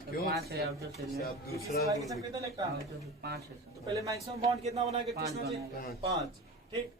क्यों? 5 है आउटर सेल में। आप दूसरा दूसरा कितना लगता है? आउटर सेल 5 है तो सर। पहले मैक्सिमम बॉन्ड कितना बनाएगा? 5 किसने जी? बनाएगा। 5। ठीक।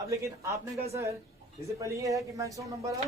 अब लेकिन आपने कहा सर जैसे पहले ये है कि maximum number of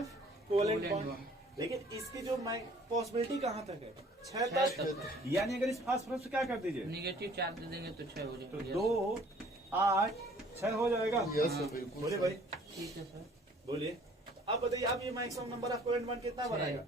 covalent covalent bond, bond. लेकिन इसकी जो पॉसिबिलिटी कहाँ तक है? 6 6 तक। तक। यानी अगर इस फास्फोरस से क्या कर दीजिए निगेटिव चार्ज दे देंगे तो 6 हो तो जाएगा। 2 8 6 हो जाएगा। यस सर, बिल्कुल बोलिए सर। भाई ठीक है सर। बोलिए। अब बताइए अब ये maximum number of covalent bond कितना 6 बनाएगा?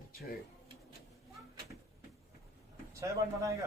6 बॉन्ड बनाएगा।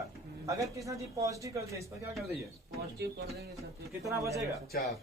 अगर कृष्णा जी पॉजिटिव कर दिए इस पर क्या कर दीजिए? पॉजिटिव कर देंगे सर तो कितना बचेगा? 4।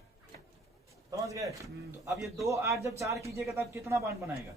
समझ गए? तो अब ये 2 8 जब 4 कीजिएगा तब कितना बॉन्ड बनाएगा?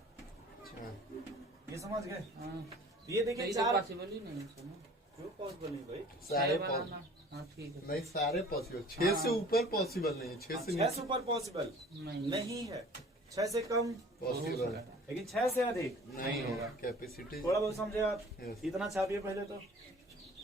4 ये समझ गए? हाँ ये देखिए ये तो 4 पॉसिबल ही नहीं है सर ना। क्यों पॉसिबल नहीं भाई? सारे 6 पॉसिबल बनाना। हाँ ठीक है नहीं, सारे पॉसिबल। 6 से ऊपर पॉसिबल नहीं है, 6 से 6 नीचे से ऊपर पॉसिबल नहीं नहीं है, 6 से कम पॉसिबल लेकिन 6 से अधिक नहीं होगा। कैपेसिटी थोड़ा बहुत समझे आप? Yes. इतना छापिए पहले तो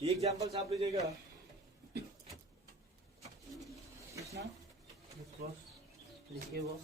ये एग्जाम्पल छाप लीजिएगा। कृष्णा बस लिखिए वो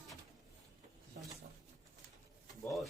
बहुत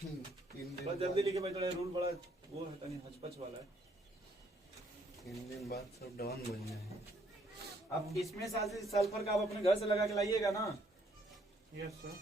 3 दिन बस जल्दी लिखे भाई, थोड़ा रूल बड़ा वो है तनी हचपच वाला है। 3 दिन बाद सब डाउन बन जाएंगे। अब इसमें साथ सल्फर का आप अपने घर से लगा के लाइएगा ना। Yes sir.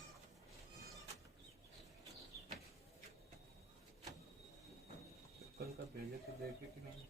कल का भेजे तो देखे कि नहीं?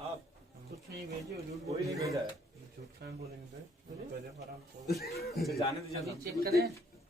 आप कुछ नहीं भेजो झूठ कोई नहीं भेजा है। झूठ क्या बोलेंगे भाई? पहले आराम को अच्छा, जाने दीजिए अभी ना। चेक करें।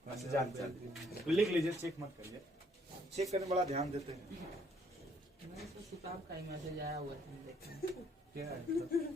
अच्छा जान लिख लीजिए, चेक मत करिए। चेक करने में बड़ा ध्यान देते हैं। नहीं तो किताब का ही मैसेज आया हुआ है, देखें। क्या है सर?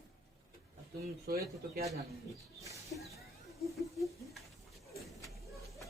अब तुम सोए थे तो क्या जानेंगे?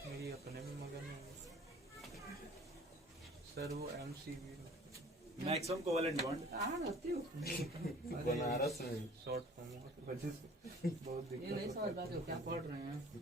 मेरी अपने में मगन नहीं है सर। वो MCV मैक्सिमम कोवैलेंट बॉन्ड कहाँ रहते हो? बनारस में शॉर्ट फॉर्म की वजह से बहुत ये दिक्कत नहीं समझ होता पाते हो क्या पढ़ रहे हैं? है।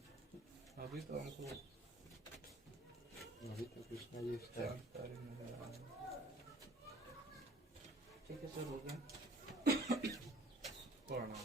अभी तो हमको अभी तो कृष्णा जी स्टार्ट। जानकारी नहीं आ रहा है। ठीक है सर हो गया। पढ़ना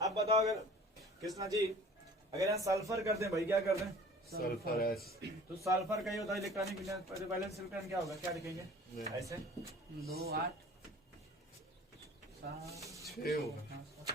अब बताओ अगर कृष्णा जी अगर यहाँ सल्फर कर दें भाई, क्या कर दें? सल्फर एस तो सल्फर का ही होता है इलेक्ट्रॉनिक वैलेंस इलेक्ट्रॉन क्या होगा, क्या लिखेंगे ऐसे? 2 8 7 6 होगा। हाँ सर।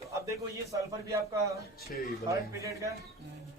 तो अब देखो ये सल्फर भी आपका 6 ही थर्ड बनाएंगे। पीरियड का है।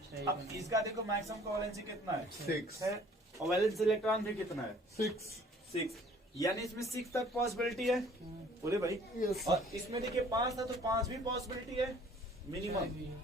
सही अब बना। इसका देखो मैक्सिमम कोवैलेंसी कितना है? 6 है। और वैलेंस इलेक्ट्रॉन भी कितना है? 6 यानी इसमें 6 तक पॉसिबिलिटी है। बोले भाई। यस। और इसमें देखिए 5 था तो 5 भी पॉसिबिलिटी है मिनिमम, भी है।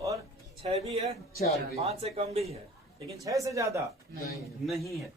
और 6 भी है, 4 भी 5 से कम भी है, लेकिन 6 से ज्यादा नहीं। नहीं है।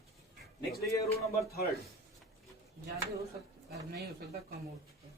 नेक्स्ट लिखिए रूल नंबर 3। ज्यादा हो सकता नहीं हो सकता, कम हो सकता है।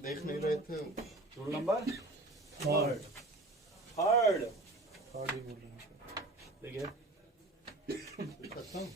देख नहीं रहे थे। रूल नंबर 3 थर्ड ही बोल रहे हैं सर। देखिए। खत्म।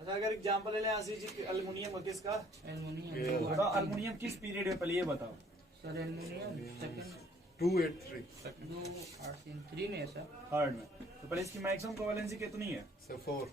अच्छा अगर एग्जांपल ले लें आशीष जी एल्युमिनियम किसका? एल्युमिनियम बताओ एल्युमिनियम किस पीरियड में, पहले ये बताओ। सर एल्युमिनियम सेकंड 283 2 8 3 3 में है सर। थर्ड में। तो पहले इसकी मैक्सिमम कोवैलेंसी कितनी है? से 4।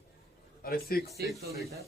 अरे 6 6 होगी 6 सर।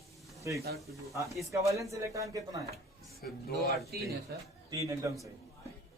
6। थर्ड टू 2 हाँ इसका वैलेंस इलेक्ट्रॉन कितना है? से 2 2 8 3 है सर। 3 एकदम सही।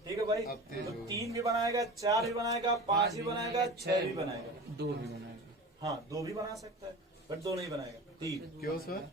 ठीक है भाई। अब तेज तो हो। 3 भी बनाएगा, 4 भी बनाएगा, 5 भी बनाएगा, 6 भी बनाएगा। 2 भी बनाएगा। हाँ 2 भी बना सकता है बट 2 नहीं बनाएगा, 3। क्यों सर?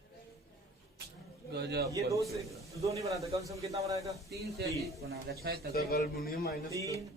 गजब ये दो से दो नहीं बनाता, कम से कम कितना बनाएगा? 3 से तीन। अधिक बनाएगा 6 तक। तो एल्युमिनियम माइनस 3।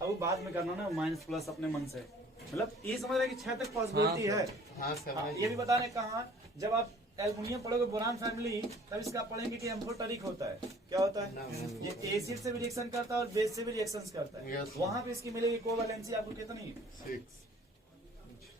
अब वो बाद में करना ना, माइनस प्लस अपने मन से, मतलब ये समझ रहे हैं कि 6 तक पॉसिबिलिटी हाँ, है। हाँ हाँ, समझ ये भी बता रहे कहाँ, जब आप एल्युमिनियम पढ़ोगे बोरान फैमिली, तब इसका आप पढ़ेंगे कि एम्फोटेरिक होता है। क्या होता है? ना, ये एसिड से भी रिएक्शन करता है और बेस से भी रिएक्शन करता है। Yes. वहां पे इसकी मिलेगी कोवैलेंसी आपको कितनी? 6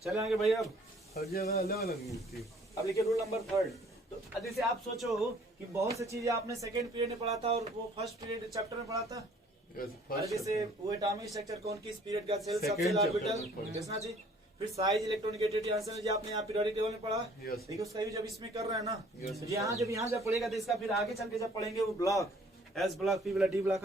चले आगे भैया। अब हर जगह अलग अलग मिलती है। अब लिखिए रूल नंबर 3। तो जैसे आप सोचो कि बहुत सी चीजें आपने सेकंड पीरियड में पढ़ा था और वो फर्स्ट पीरियड चैप्टर में पढ़ा था। Yes, अरे first जैसे chapter। वो एटॉमिक स्ट्रक्चर कौन किस पीरियड का, shell Second subshell chapter orbital, में पढ़ा। किसना जी, फिर साइज इलेक्ट्रॉनिक आंसर जो आपने यहाँ पीरियोडिक टेबल में पढ़ा। Yes. देखिए उसका भी जब इसमें कर रहे हैं ना, Yes. तो यहाँ जब पढ़ेगा तो इसका फिर आगे चल के जब पढ़ेंगे वो block, S block, P block, D block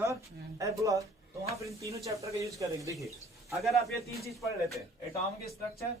और एफ ब्लॉक, तो वहाँ फिर इन तीनों चैप्टर का यूज करेंगे। देखिए अगर आप ये 3 चीज पढ़ लेते हैं, atomic structure,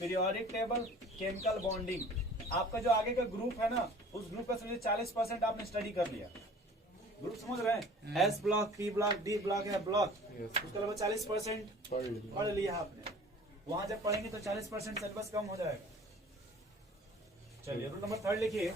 periodic table, chemical bonding, आपका जो आगे का ग्रुप है ना, उस ग्रुप का समझिए 40% आपने स्टडी कर लिया। ग्रुप समझ रहे हैं? S block, P block, D block, F block, Yes. उसके अलावा 40% पढ़ लिया। पढ़ लिया आपने। वहां जब पढ़ेंगे तो 40% सिलेबस कम हो जाएगा। चलिए रूल नंबर 3 लिखिए।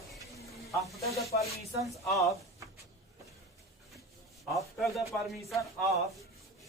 After the permission of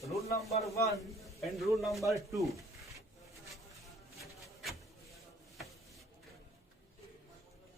rule number 1 and rule number 2,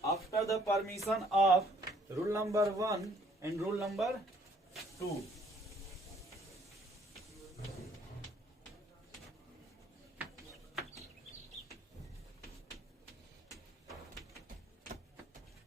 after the permission of rule number 1 and rule number 2,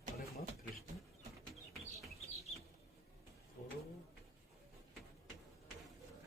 अरे मत कृष्ण।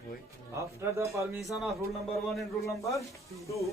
वही तो। after the permission of rule number 1 and rule number 2,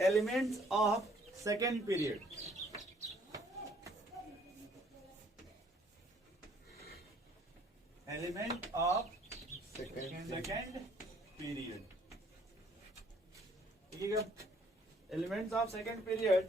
elements of second period, element of Second. second period, ठीक है। elements of second period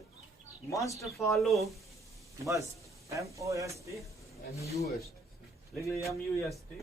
must follow, must, MOST, MUS। लिख लीजिए MUST।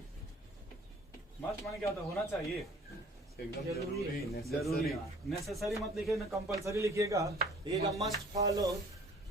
Must माने क्या होता है? होना चाहिए, एकदम जरूरी है। जरूरी, जरूरी। नेसेसरी। नेसेसरी मत लिखिए ना, कंपलसरी लिखिएगा। लिखिएगा must follow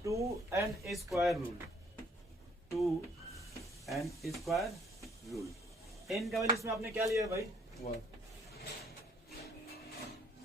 2n square rule, 2n square rule. n का वैल्यू इसमें आपने क्या लिया है भाई? 1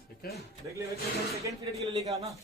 सेकंड। देख लिया सेकंड पीरियड के लिए लिखा ना,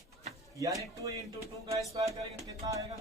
यानी 2 into 2 का स्क्वायर करेंगे तो कितना आएगा?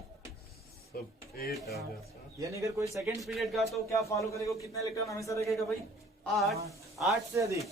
सब 8 आ जाता। यानी अगर कोई सेकंड पीरियड का तो क्या फॉलो करेगा, कितने इलेक्ट्रॉन हमेशा रखेगा भाई? 8 से अधिक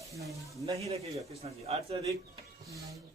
नहीं रखेगा कृष्णा जी, 8 से अधिक।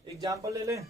एग्जाम्पल ले लें,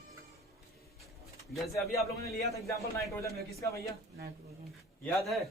जैसे अभी आप लोगों ने लिया था एग्जाम्पल नाइट्रोजन का, किसका भैया नाइट्रोजन याद है?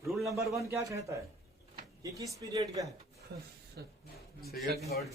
रूल नंबर 1 क्या कहता है? ये किस पीरियड का है? Second, third.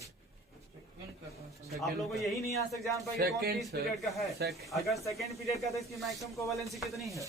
आप लोगों को यही नहीं यहाँ से जान पाएंगे कौन Second, किस sir. पीरियड का है। Second. अगर सेकंड पीरियड का तो इसकी मैक्सिमम कोवैलेंसी कितनी है?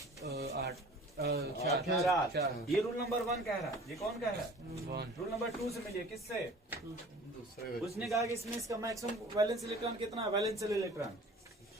8 आठ है। 4। चार। ये रूल नंबर 1 कह रहा है, ये कौन कह रहा है? 1 रूल नंबर 2 से मिलिए, किससे? दूसरे उसने कहा कि इसमें इसका मैक्सिमम वैलेंस इलेक्ट्रॉन कितना है? वैलेंशियल इलेक्ट्रॉन।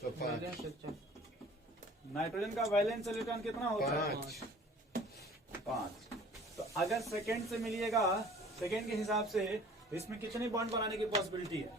तो 5 नाइट्रोजन का वैलेंस इलेक्ट्रॉन कितना होता है? 5 5। तो अगर सेकंड से मिलिएगा, सेकंड के हिसाब से इसमें कितने बॉन्ड बनाने की पॉसिबिलिटी है?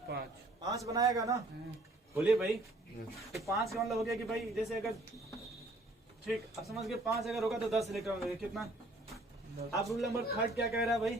5 बनाएगा ना? बोलिए भाई। तो 5 का मतलब हो गया कि भाई जैसे अगर, ठीक अब समझ गए, 5 अगर होगा तो 10 इलेक्ट्रॉन लगेगा। कितना? अब रूल नंबर 3 क्या कह रहा है भाई?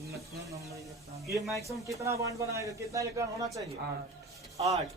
मैक्सिमम नंबर इलेक्ट्रॉन ये मैक्सिमम कितना बॉन्ड बनाएगा, कितना इलेक्ट्रॉन होना चाहिए? 8।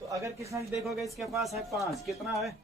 तो अगर किसने देखोगे इसके पास है 5, कितना है?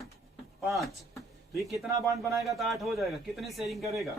5। तो ये कितना बॉन्ड बनाएगा तो 8 हो जाएगा। कितने शेयरिंग करेगा?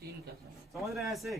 3 का समझ रहे हैं ऐसे?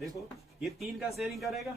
देखो ये 3 का शेयरिंग करेगा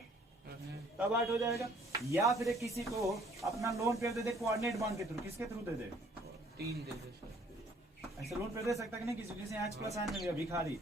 तब 8 हो जाएगा। या फिर एक किसी को अपना लोन पे दे दे कोऑर्डिनेट बॉन्ड के थ्रू, किसके थ्रू दे दे? 3 दे दे सर। ऐसे लोन पे दे सकता कि नहीं? किसी जैसे H प्लस मिल गया भिखारी,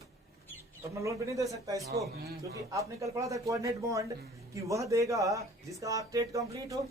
तो अपना लोन पे नहीं दे सकता इसको, क्योंकि आपने कल पढ़ा था कोऑर्डिनेट बॉन्ड कि वह देगा जिसका ऑक्टेट कंप्लीट हो।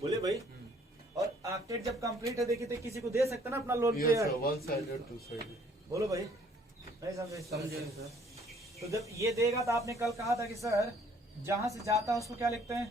बोले भाई, और ऑक्टेट जब कंप्लीट है देखिए तो किसी को दे सकता ना अपना लोन Yes, पे? sir. One sided, two sided. बोलो भाई, नहीं समझे? समझे सर। तो जब ये देगा तो आपने कल कहा था कि सर जहां से जाता है उसको क्या लिखते हैं?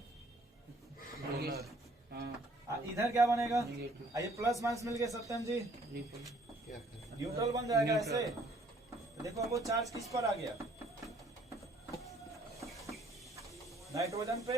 हाँ इधर क्या बनेगा? नेगेटिव ये प्लस माइनस मिल गए सत्यम जी, ट्रिपल क्या करें? न्यूट्रल बन जाएगा न्यूट्रल। ऐसे। तो देखो अब वो चार्ज किस पर आ गया? नाइट्रोजन पे।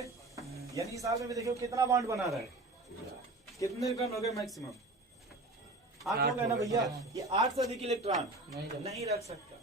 यानी इस साल में भी देखो कितना बॉन्ड बना रहा है, कितने इलेक्ट्रॉन हो गए मैक्सिमम? 8 हो गया ना भैया, ये 8 से अधिक इलेक्ट्रॉन नहीं रख- नहीं रख सकता।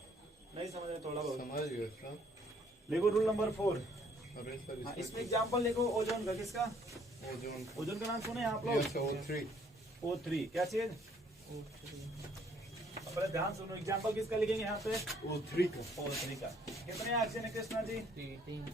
नहीं समझ में थोड़ा बहुत समझ गए सर। देखो रूल नंबर 4। अरे सर हाँ, इसमें एग्जांपल देखो ओजोन का, किसका? ओजोन ओजोन का नाम सुने आप लोग? यस O3 O3 क्या चीज? पहले ध्यान सुनो, एग्जांपल किसका लिखेंगे यहाँ पे? O3 का O3 का। कितने ऑक्सीजन है कृष्णा जी? 3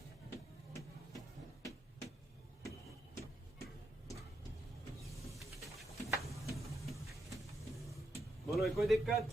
बोलो कोई दिक्कत?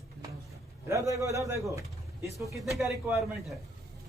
इधर देखो इसको कितने का रिक्वायरमेंट है?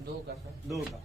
2 का सर। 2 का।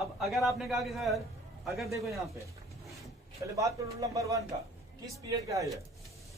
अब अगर आपने कहा कि सर अगर देखो यहाँ पे पहले बात करो रूल नंबर 1 का, किस पीरियड का है ये?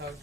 थर्ड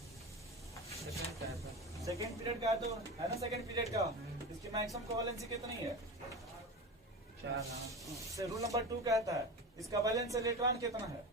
सेकंड का है सर। सेकेंड पीरियड का है, तो है ना सेकेंड पीरियड का। इसकी मैक्सिमम कोवेलेंसी कितनी है? 4 हाँ से रूल नंबर 2 कहता है इसका वैलेंस इलेक्ट्रॉन कितना है?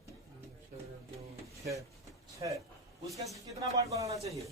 6। उसका कितना बार बनाना चाहिए?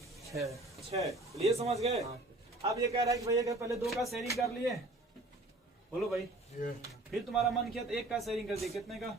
6। ये समझ गए? अब ये कह रहा है कि भैया अगर पहले 2 का शेयरिंग कर लिए, बोलो भाई, ये फिर तुम्हारा मन किया तो 1 का शेयरिंग कर दिए, कितने का?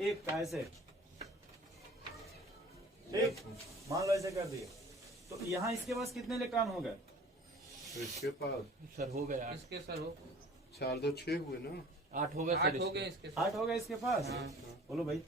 1 का, ऐसे ठीक, मान लो ऐसे कर दिए, तो यहाँ इसके पास कितने इलेक्ट्रॉन हो गए? तो इसके पास सर हो गया इसके सर हो 4 2 6 हुए ना। 8 हो गया 8 सर हो इसके। गए इसके 8 हो गए इसके पास। हाँ। बोलो भाई,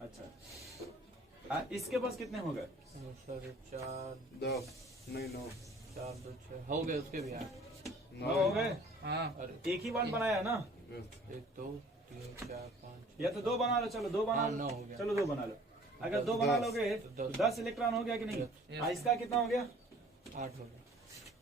अच्छा इसके पास कितने हो गए? सर 4 10 नहीं 9 4 2 6 हो गए, उसके भी 8। 9 हो गए। हाँ अरे एक ही बार बनाया है ना? 1 2 3 4 5 या तो 2 बना लो, चलो 2 बना हाँ, लो, 9 हो गया। चलो 2 बना लो। अगर 2 बना लोगे तो 10 इलेक्ट्रॉन हो गया कि नहीं? Yes. इसका कितना हो गया? 8 हो गया।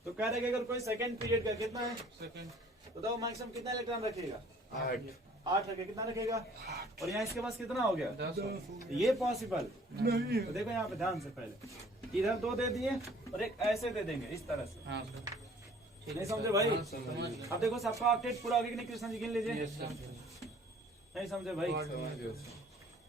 तो कह रहे कि अगर कोई सेकंड पीरियड का कितना है सेकंड तो दो मैक्सिमम कितना इलेक्ट्रॉन रखेगा? 8 8 रखेगा। कितना रखेगा? और यहाँ इसके पास कितना हो गया? 10 ये पॉसिबल नहीं। तो देखो यहाँ पे ध्यान से, पहले इधर 2 दे दिए और एक ऐसे दे देंगे इस तरह से। हाँ सर ठीक नहीं है समझे सर। भाई? हाँ, समझ गए। अब देखो सबका ऑक्टेट पूरा हो गया कि नहीं? कृष्ण जी गिन लीजिए। एकदम। नहीं समझे भाई? समझ गए सर।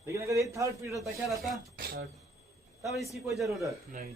लेकिन अगर ये थर्ड पीरियड रहता क्या रहता? थर्ड तब इसकी कोई जरूरत, नहीं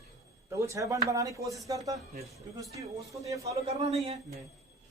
तो वो 6 बॉन्ड बनाने की कोशिश करता, Yes, sir. क्योंकि उसको तो ये फॉलो करना नहीं है, नहीं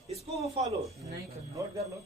इसको वो फॉलो। नहीं करना। नोट कर लो,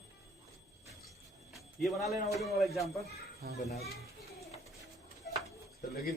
ये बना लेना ओजोन वाला एग्जांपल। बना दो। सर लेकिन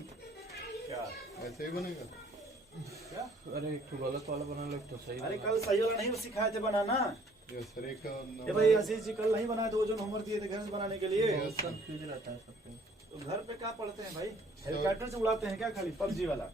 क्या ऐसे ही बनेगा। क्या? अरे एक तो गलत वाला बना लो, एक तो सही अरे बना। कल सही वाला नहीं सिखाए थे बनाना। ये सर एक ये भाई आशीष जी कल नहीं बनाए थे ओजोन होमवर्क दिए थे घर से बनाने के लिए। Yes. कंफ्यूज रहता है सबको। तो घर पे क्या पढ़ते हैं भाई? हेलीकॉप्टर से उड़ाते हैं क्या खाली? पबजी वाला।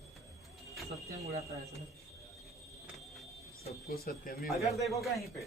सत्यम उड़ाता है सर। सबको सत्यम ही अगर देखो कहीं पे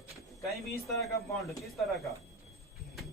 कहीं भी इस तरह का बॉन्ड, किस तरह का,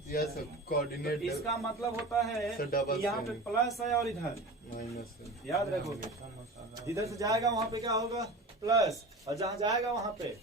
यस सर तो कोऑर्डिनेट इसका मतलब होता है सर, डबल कि यहाँ पे सेम। प्लस है और इधर माइनस है। याद रखोगे। मसाला जिधर से जाएगा वहाँ पे क्या होगा? प्लस, और जहाँ जाएगा वहाँ पे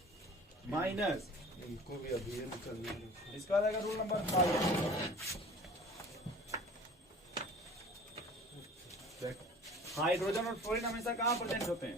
माइनस। इनको भी अभी ये निकलना है। इसका रहेगा रूल नंबर 5। हाइड्रोजन और फ्लोरीन हमेशा कहाँ प्रेजेंट होते हैं?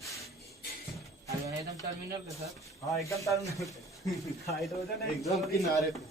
एकदम टर्मिनल पे सर। हाँ एकदम टर्मिनल पे। हाइड्रोजन एकदम किनारे पे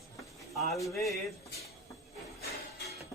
always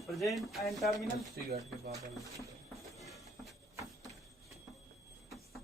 present and terminal. Cigarette के बादल।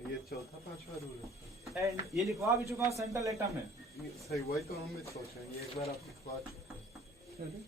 ये चौथा पांचवा रूल है सर। एंड ये लिखवा भी चुका हूँ सेंट्रल एटम में। ये सही वही तो हम भी सोच रहे हैं। ये एक बार आप लिखवा चुके हैं।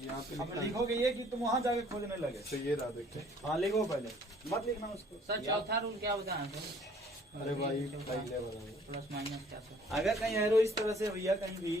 यहाँ पे अब लिखा है। लिखोगे ये कि तुम वहाँ जाके खोजने लगे। तो ये रहा देखिए। हाँ लिखो पहले, मत लिखना उसको। सर चौथा रूल क्या बताया सर? अरे भाई पहले वाला है। प्लस माइनस क्या सर? अगर कहीं एरो इस तरह से भैया कहीं भी,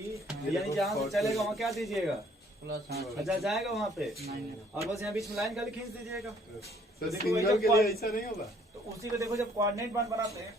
यानी जहाँ से चलेगा वहाँ क्या दीजिएगा? प्लस हाँ अच्छा जाएगा वहाँ पे, माइनस। और बस यहाँ बीच में लाइन खाली खींच दीजिएगा। सर देखो सिंगल भाई, के जब लिए ऐसा नहीं होगा। तो उसी को देखो जब कोऑर्डिनेट बॉन्ड बनाते हैं,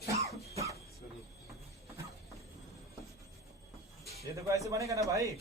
ये देखो ऐसे बनेगा ना भाई,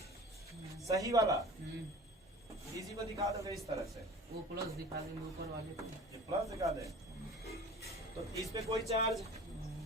सही वाला। इसी को दिखा दोगे इस तरह से, वो प्लस दिखा देंगे ऊपर वाले को। ये प्लस दिखा दे, तो इस पे कोई चार्ज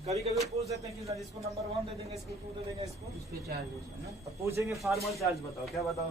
कभी कभी पूछ देते हैं कि इसको नंबर 1 दे देंगे, इसको 2 दे देंगे, इसको उस पे चार्ज होता है ना। तो पूछेंगे फॉर्मल चार्ज बताओ, क्या बताओ?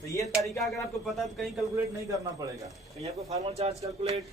तो ये तरीका अगर आपको पता है तो कहीं कैलकुलेट नहीं करना पड़ेगा, कहीं आपको फॉर्मल चार्ज कैलकुलेट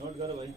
नोट करो भाई।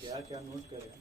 क्या क्या नोट करें?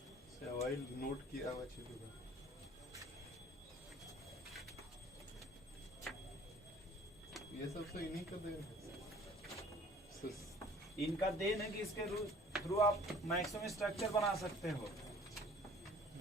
वही नोट किया हुआ चीज होगा। ये सब सही नहीं कर देगा। इनका देन है कि इसके थ्रू आप मैक्सिमम स्ट्रक्चर बना सकते हो।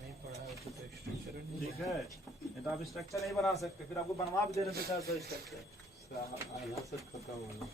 नहीं पढ़ा है तो स्ट्रक्चर ठीक है, नहीं तो आप स्ट्रक्चर नहीं बना सकते, फिर आपको बनवा भी देने से स्ट्रक्चर। आधा सब खत्म होगा।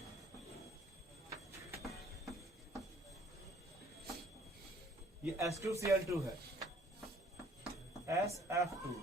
ये S2Cl2 है, SF2,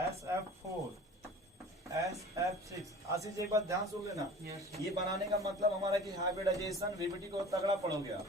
SF4, SF6। आशीष एक बात ध्यान सुन लेना, ये बनाने का मतलब हमारा कि हाइब्रिडाइजेशन वीबीटी को तगड़ा पढ़ोगे आप।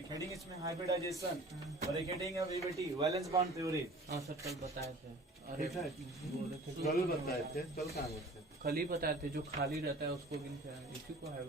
एक हेडिंग इसमें हाइब्रिडाइजेशन और एक हेडिंग है वीबीटी वैलेंस बॉन्ड थ्योरी। हाँ सर कल बताए थे। अरे ठीक है। बोले थे कल बताए थे, कल कहाँ गए थे? कल ही बताए थे, जो खाली रहता है उसको गिनते हैं, इसी को है।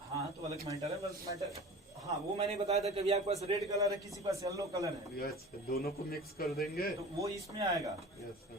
हाँ तो अलग मैटर है, बस मैटर। हाँ वो मैंने बताया था, कभी आपके पास रेड कलर है, किसी के पास येलो कलर है, यस, दोनों को मिक्स कर देंगे। तो वो इसमें आएगा। Yes sir.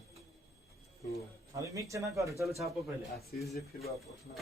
तो अभी मिक्स ना करो, चलो छापो पहले। आशीष जी फिर आप अपना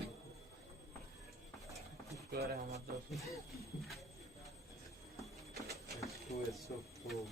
कह रहे हमारे दोस्त H2SO4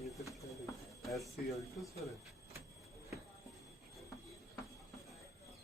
ये तो क्या है? SCl2 सर है।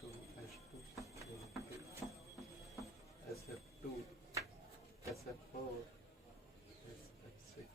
तो H2 SF2 SF4 SF6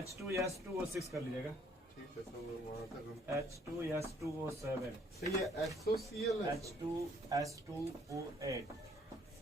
H2S2O6 कर लीजिएगा, ठीक है सर, वहाँ तक हम H2S2O7, सही है। SOCl है H2S2O8।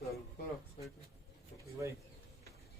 Sulphur oxide. वही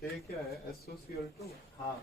ये क्या है? SOCl2। हाँ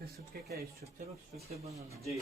ये सबके क्या स्ट्रक्चर बनाना जी,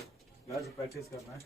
घर से प्रैक्टिस करना है।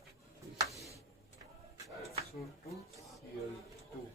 SO2Cl2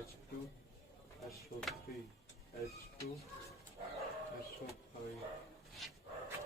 H2SO3 H2SO5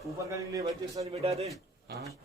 ऊपर का लिख लिए भाई, तेरे साथ मिटा दे। हाँ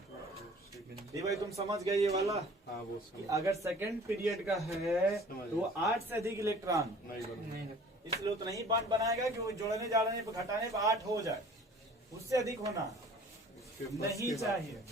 ये भाई तुम समझ गए ये वाला, हाँ वो कि समझ अगर सेकंड पीरियड का है समझ तो वो 8 से अधिक इलेक्ट्रॉन, नहीं बना। नहीं इसलिए उतना ही बॉन्ड बनाएगा कि वो जोड़ने जाड़ने पर घटाने पर 8 हो जाए, उससे अधिक होना इसके बस नहीं की बात चाहिए।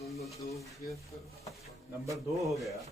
नंबर 2 हो गया सर। नंबर 2 हो गया।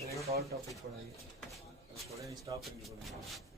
एक और टॉपिक पढ़ाइए। थोड़े स्टॉप करके बोलेंगे।